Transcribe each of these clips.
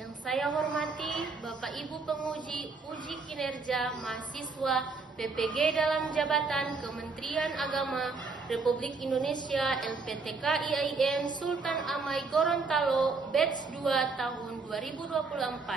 Yang saya hormati Bapak Ibu penguji uji kinerja mahasiswa PPG dalam jabatan Kementerian Agama Republik Indonesia LPTK IAIN Sultan Amai Gorontalo Batch 2 tahun 2024.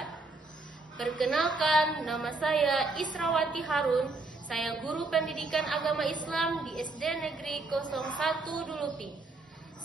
Perkenalkan, nama saya Israwati Harun. Saya guru pendidikan agama Islam di SD Negeri 01 Dulupi.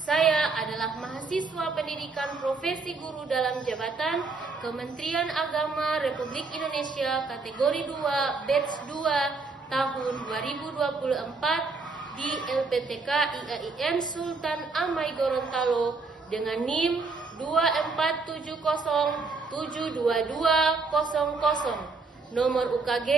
Saya adalah mahasiswa pendidikan profesi guru dalam jabatan Kementerian Agama Republik Indonesia kategori 2 Batch 2 tahun 2024 di LPTK IAIN Sultan Amai Gorontalo dengan NIM 247072200, nomor UKG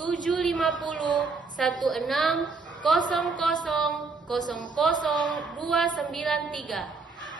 750-1600-00293.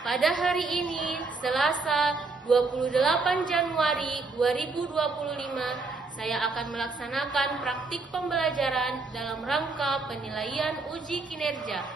Pada hari ini, Selasa 28 Januari 2025, saya akan melaksanakan praktik pembelajaran dalam rangka penilaian uji kinerja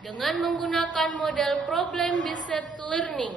dengan menggunakan model problem-based learning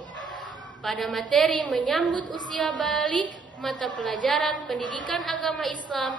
pada materi menyambut usia balik mata pelajaran pendidikan agama Islam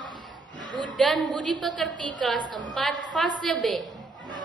dan Budi Pekerti kelas 4 fase B.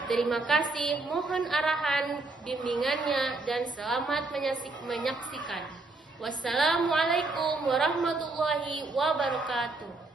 Terima kasih, mohon arahan bimbingannya dan selamat menyaksikan. Wassalamualaikum warahmatullahi wabarakatuh.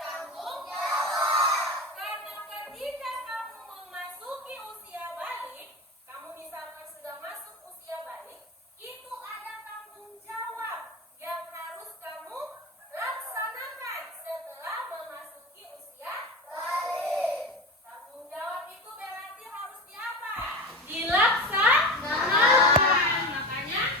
dilaksanakan. Makanya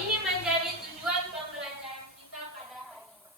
ini menjadi tujuan pembelajaran kita pada hari ini.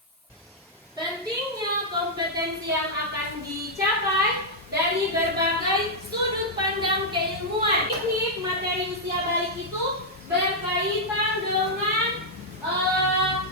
Pentingnya kompetensi yang akan dicapai dari berbagai sudut pandang keilmuan. Teknik materi usia balik itu berkaitan dengan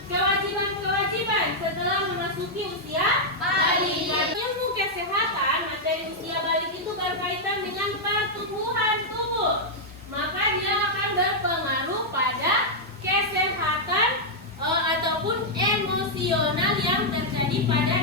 kewajiban-kewajiban setelah memasuki usia balik. Ilmu kesehatan materi usia balik itu berkaitan dengan pertumbuhan tubuh. Maka dia akan berpengaruh pada kesehatan ataupun emosional yang terjadi pada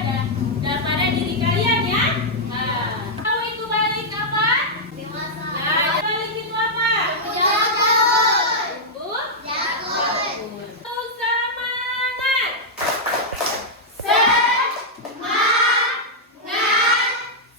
diri kalian ya. Tahu itu balik apa? Dewasa. Balik itu apa? Jatuh. Semangat.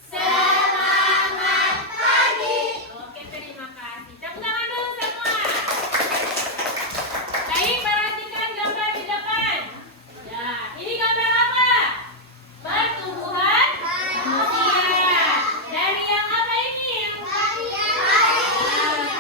Semangat pagi. Oke, terima kasih. Tepuk tangan dulu semua. Baik, perhatikan gambar di depan. Ya, ini gambar apa? Pertumbuhan manusia. Dari yang apa ini?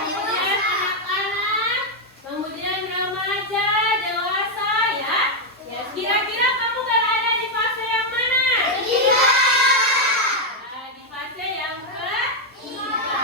Kemudian anak-anak, kemudian remaja, dewasa ya. Ya, kira-kira kamu berada di fase yang mana? Di fase yang ketiga.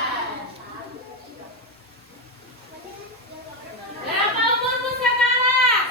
Berapa umurmu sekarang?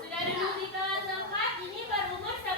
Sudah duduk di kelas 4, ini berumur 10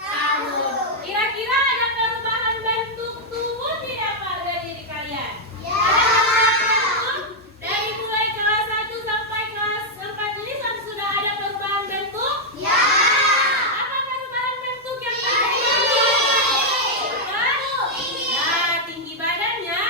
tahun. Kira-kira ada perubahan bentuk tubuh tidak pada diri kalian? Dari mulai kelas 1 sampai kelas 4 ini sudah ada perubahan bentuk? Apa perubahan bentuk yang terjadi? Ya, tinggi badannya.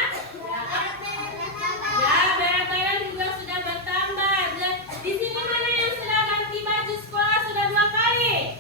Ya, berat badan juga sudah bertambah. Dan di sini mana yang sudah ganti baju sekolah sudah 2 kali?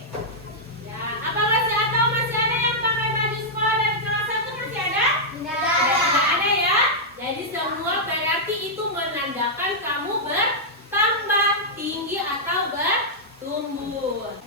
Ya, apa masih ada yang pakai baju sekolah dari kelas 1 masih ada? Tidak ada ya. Jadi semua berarti itu menandakan kamu bertambah tinggi atau bertumbuh.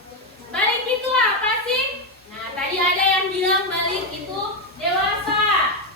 Balik itu apa sih? Nah, tadi ada yang bilang balik itu dewasa.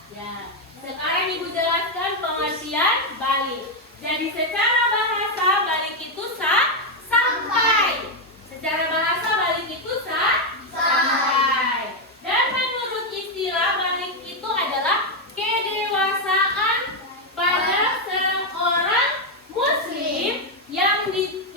Ya, sekarang Ibu jelaskan pengertian balik. Jadi secara bahasa balik itu sampai. Secara bahasa balik itu sampai. Dan menurut istilah balik itu adalah kedewasaan pada seorang muslim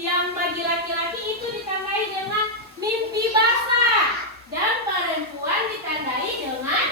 yang bagi laki-laki itu ditandai dengan mimpi basah dan perempuan ditandai dengan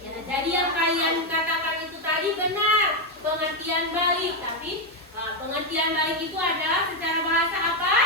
ya, jadi yang kalian katakan itu tadi benar pengertian balik, tapi pengertian balik itu adalah secara bahasa apa?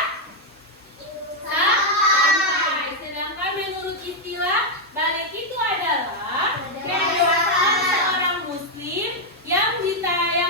Sampai. Sedangkan menurut istilah balik itu adalah kedewasaan seorang muslim yang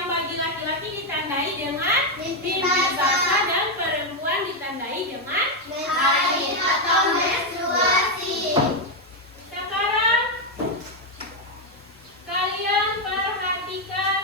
bagi laki-laki ditandai dengan mimpi basah dan perempuan ditandai dengan haid atau menstruasi. Sekarang kalian perhatikan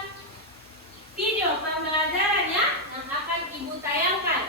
video pembelajarannya yang akan Ibu tayangkan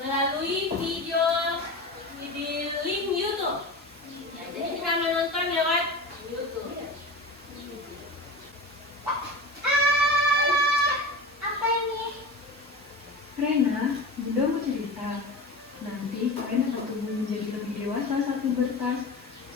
melalui video di link YouTube. Ya, jadi kita menonton lewat YouTube. Apa ini? Rena, Bunda mau cerita. Nanti kalian akan tumbuh menjadi lebih dewasa saat pubertas.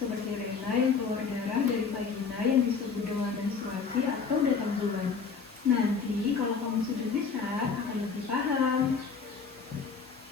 Seperti Rena yang keluar darah dari vagina yang disebut dengan menstruasi atau datang bulan. Nanti kalau kamu sudah besar akan lebih paham.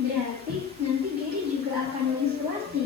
Berarti nanti Geri juga akan menstruasi.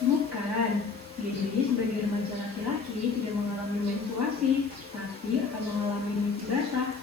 Bukan, Geri sebagai remaja laki-laki tidak mengalami menstruasi, tapi akan mengalami mimpi basah.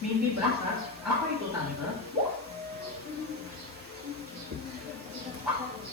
Mimpi basah? Apa itu tante?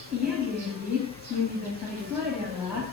Iya Geri, mimpi basah itu adalah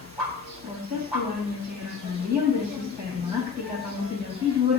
proses keluarnya cairan mani yang berisi sperma ketika kamu sedang tidur.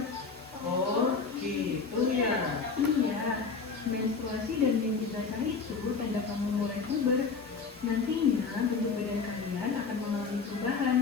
Oh, gitu ya. Iya, menstruasi dan mimpi basah itu tanda kamu mulai puber. Nantinya bentuk badan kalian akan mengalami perubahan.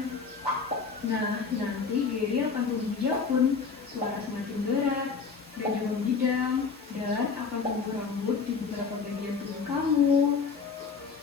Nah, nanti Geri akan tumbuh jangkung, suara semakin berat, dada membidang, dan akan tumbuh rambut di beberapa bagian tubuh kamu.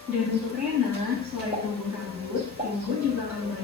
Dan untuk Rena, selain tumbuh rambut juga akan mulai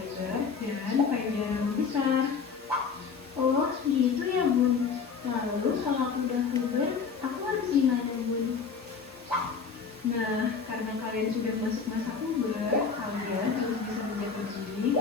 masuk masa puber, kalian harus bisa menjaga diri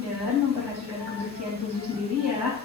dan memperhatikan kebersihan tubuh sendiri ya.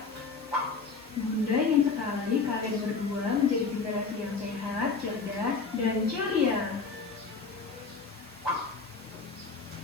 Bunda ingin sekali kalian berdua menjadi generasi yang sehat, cerdas, dan ceria.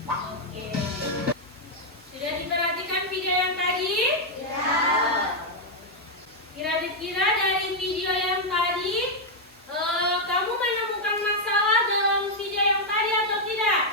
Oke. Sudah diperhatikan video yang tadi? Ya. Kira-kira dari video yang tadi, kamu menemukan masalah dalam video yang tadi atau tidak?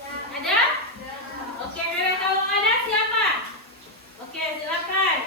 Ya. Ada? Ya. Oke, kalau ada siapa? Oke, silakan.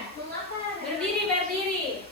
Berdiri.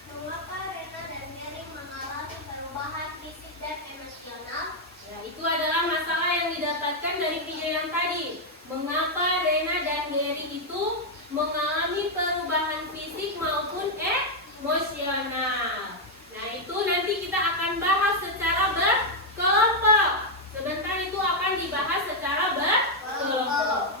Mengapa Rena dan Mary mengalami perubahan fisik dan emosional? Ya, itu adalah masalah yang didapatkan dari video yang tadi. Mengapa Rena dan Mary itu mengalami perubahan fisik maupun emosional. Nah, itu nanti kita akan bahas secara berkelompok. Sebentar itu akan dibahas secara berkelompok.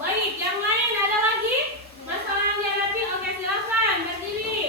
Baik, yang lain ada lagi? Masalah yang dihadapi? Oke, silakan berdiri.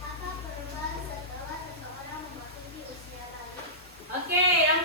Apa perubahan setelah seseorang memasuki usia lanjut? Oke, yang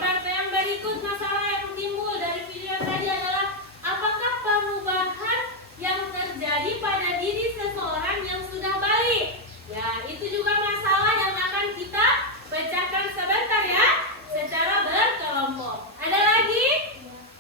berikut masalah yang timbul dari video tadi adalah apakah perubahan yang terjadi pada diri seseorang yang sudah balik? Ya, itu juga masalah yang akan kita pecahkan sebentar ya, secara berkelompok. Ada lagi?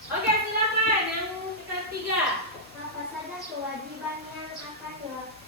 Oke, silakan yang ketiga. Apa saja kewajiban yang akan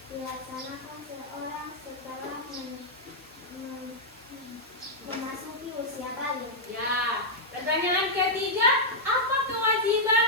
dilaksanakan seorang setelah memasuki usia balik? Ya, pertanyaan ketiga, apa kewajiban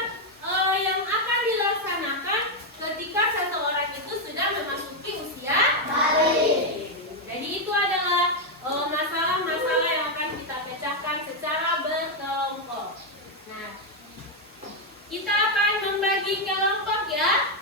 yang akan dilaksanakan ketika seseorang itu sudah memasuki usia balik? Jadi itu adalah masalah-masalah yang akan kita pecahkan secara berkelompok. Nah, kita akan membagi kelompok ya.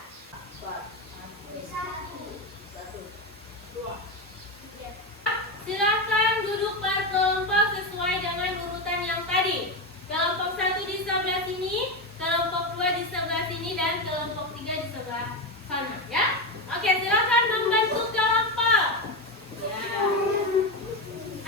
Silakan duduk berkelompok sesuai dengan urutan yang tadi. Kelompok 1 di sebelah sini, kelompok 2 di sebelah sini, dan kelompok 3 di sebelah sana ya. Oke, silakan membantu kelompok. Ya.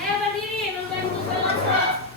Ayo berdiri membantu kelompok.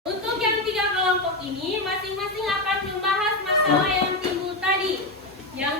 Untuk yang 3 kelompok ini masing-masing akan membahas masalah yang timbul tadi, yang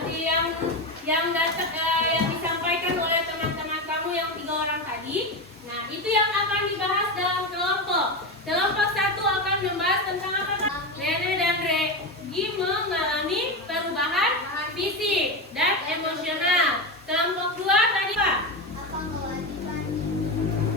disampaikan oleh teman-teman kamu yang 3 orang tadi. Nah, itu yang akan dibahas dalam kelompok. Kelompok 1 akan membahas tentang apa? Rena dan Regi mengalami perubahan fisik dan emosional. Kelompok 2 tadi apa? Apa kewajiban?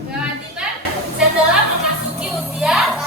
Kewajiban setelah memasuki usia.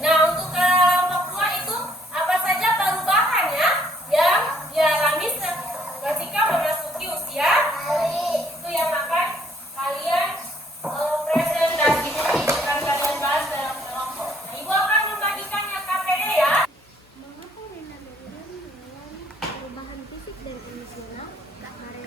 Nah, untuk kelompok 2 itu apa saja perubahannya yang dialami ketika memasuki usia? Itu yang akan kalian presentasikan, akan kalian bahas dalam kelompok. Nah, Ibu akan membagikannya KPE ya. Mengapa Rena dan Mary mengalami perubahan fisik dan emosional?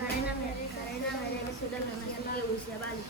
Karena mereka sudah memasuki usia balik.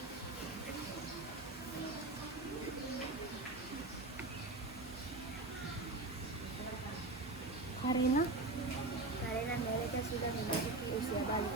Karena mereka sudah memasuki usia balik.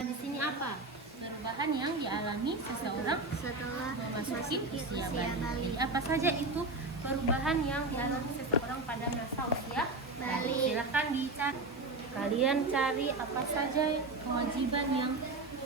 Di sini apa? Perubahan yang dialami seseorang Setelah memasuki usia balik. Jadi apa saja itu perubahan yang dialami seseorang pada masa usia balik? Silakan dicari. Kalian cari apa saja kewajiban yang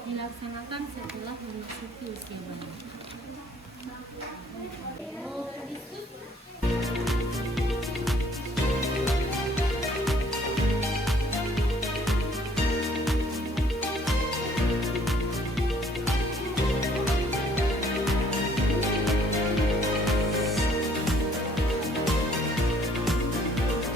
dilaksanakan setelah memasuki usia balik.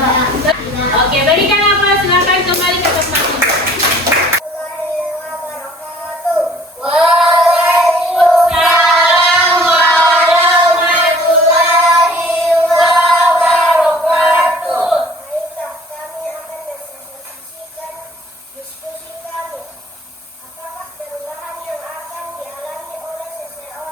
Oke, berikan apa? Silakan kembali ke tempat.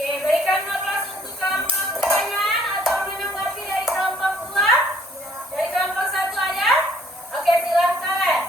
Oke, berikan aplaus untuk kelompok pertanyaan atau menanggapi dari kelompok 2. Dari kelompok 1 ada? Oke, silakan.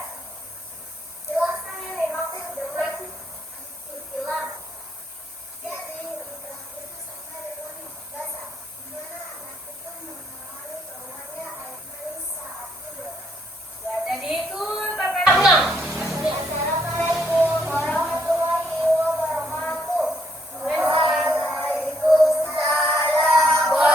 Jelaskan yang dimaksud dengan istilah. Jadi, istilah itu sama dengan bahasa, di mana anak itu mengalami keluarnya air manis saat tidur. Ya, jadi ikut Bapak ulang. Assalamualaikum warahmatullahi wabarakatuh.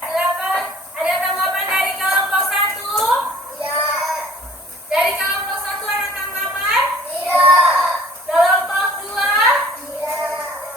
Silakan. Ada tanggapan dari kelompok 1? Dari kelompok 1 ada tanggapan? Kelompok 2?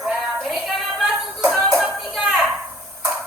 Ya, berikan aplaus untuk kelompok 3.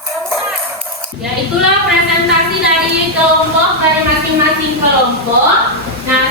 Semua. Ya, itulah presentasi dari kelompok, dari masing-masing kelompok. Nah,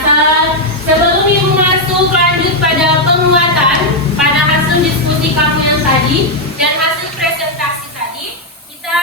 sebelum Ibu masuk lanjut pada penguatan, pada hasil diskusi kamu yang tadi, dan hasil presentasi tadi, kita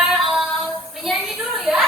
menyanyi dulu ya.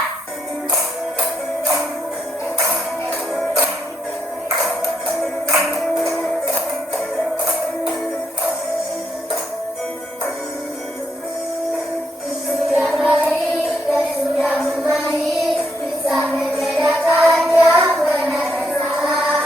Sudah baik dan sudah memahami, bisa membedakan yang benar dan salah.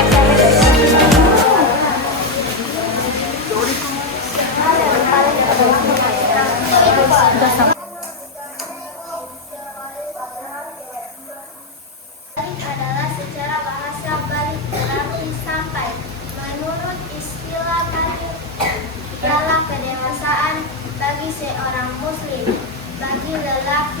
bagi lelaki.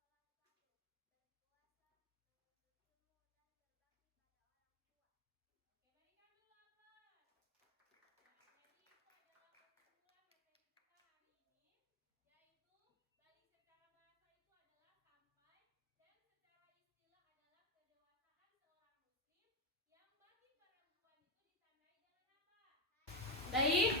Baik,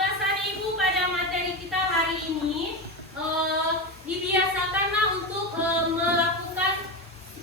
pesan Ibu pada materi kita hari ini, dibiasakanlah untuk melakukan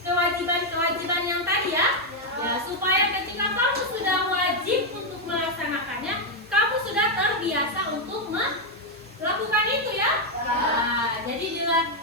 kewajiban-kewajiban yang tadi ya. Ya, supaya ketika kamu sudah wajib untuk melaksanakannya, kamu sudah terbiasa untuk melakukan itu ya. Nah, jadi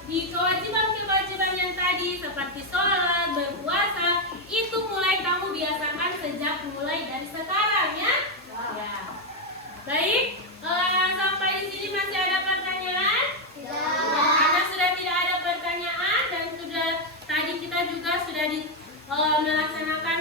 di kewajiban-kewajiban yang tadi seperti sholat, berpuasa, itu mulai kamu biasakan sejak mulai dari sekarang ya. Ya. Baik, sampai di sini masih ada pertanyaan? Tidak. Karena sudah tidak ada pertanyaan dan sudah tadi kita juga sudah melaksanakan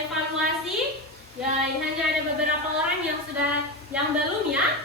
evaluasi. Ya, hanya ada beberapa orang yang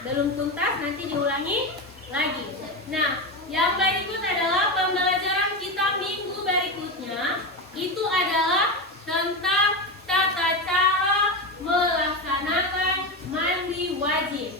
belum tuntas, nanti diulangi lagi. Nah, yang berikut adalah pembelajaran kita minggu berikutnya. Itu adalah tentang tata cara melaksanakan mandi wajib.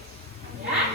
Ya,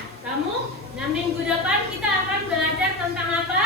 minggu depan kita akan belajar tentang apa?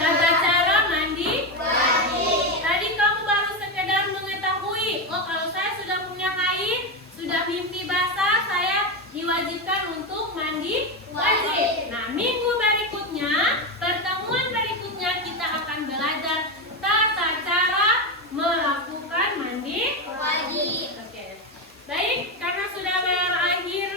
Tata cara mandi wajib. Tadi kamu baru sekedar mengetahui, oh kalau saya sudah punya kain, sudah mimpi basah, saya diwajibkan untuk mandi wajib. Nah, minggu berikutnya, pertemuan berikutnya kita akan belajar tata cara melakukan mandi wajib. Oke. Baik, karena sudah berakhir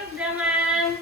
dengan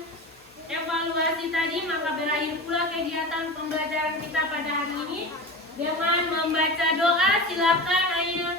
evaluasi tadi, maka berakhir pula kegiatan pembelajaran kita pada hari ini dengan membaca doa. Silakan Aina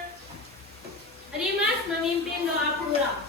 Dimas memimpin doa pulang.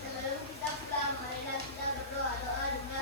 Sebelum kita pulang, marilah kita berdoa. Doa juga.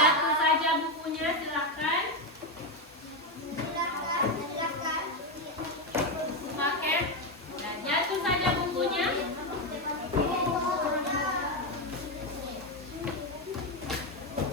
Jatuh saja bukunya, silakan. Oke. Nah, jatuh saja bukunya.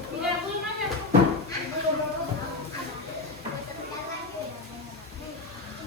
Tidak boleh masuk.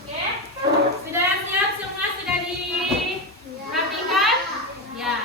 Oke. Sudah siap semua? Sudah dirapikan? Ya.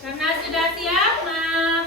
Karena sudah siap,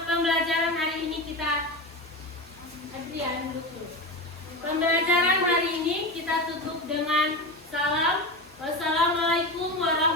pembelajaran hari ini kita Adrian dulu. Pembelajaran hari ini kita tutup dengan salam. Wassalamualaikum warahmatullahi